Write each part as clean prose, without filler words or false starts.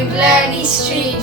down Blarney Street.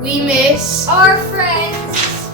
We miss our friends,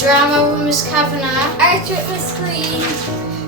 drama with Miss Kavanagh, art with Miss Green,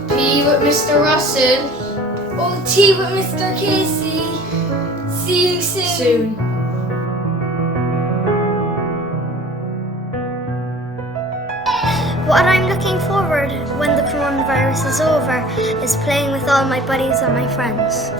PE with Mr. Russell. OT with Mr. Casey. See you soon. What I'm looking forward when the coronavirus is over is playing with all my buddies and my friends.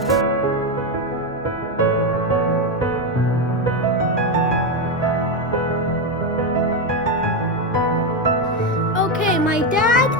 Okay, my dad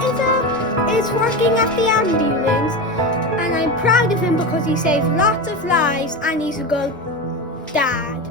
is working at the ambulance, and I'm proud of him because he saved lots of lives and he's a good dad.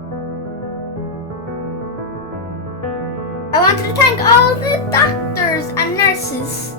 I want to thank all the doctors and nurses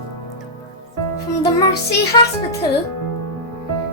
from the Mercy Hospital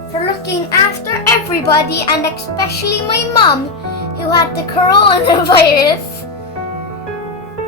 for looking after everybody, and especially my mum who had the coronavirus.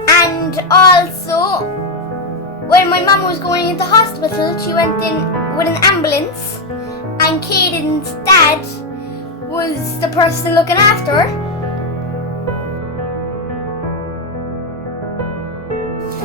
And also, when my mum was going into hospital, she went in with an ambulance, and Caden's dad was the person looking after her.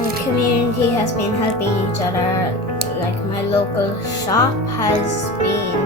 The community has been helping each other. Like my local shop has been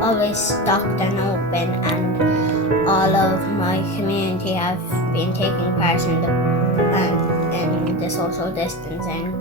always stocked and open, and all of my community have been taking part in the social distancing.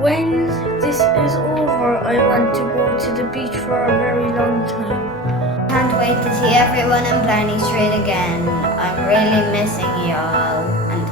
When this is over, I want to go to the beach for a very long time. Can't wait to see everyone in Blarney Street again. I'm really missing you all, and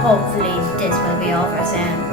hopefully this will be over soon.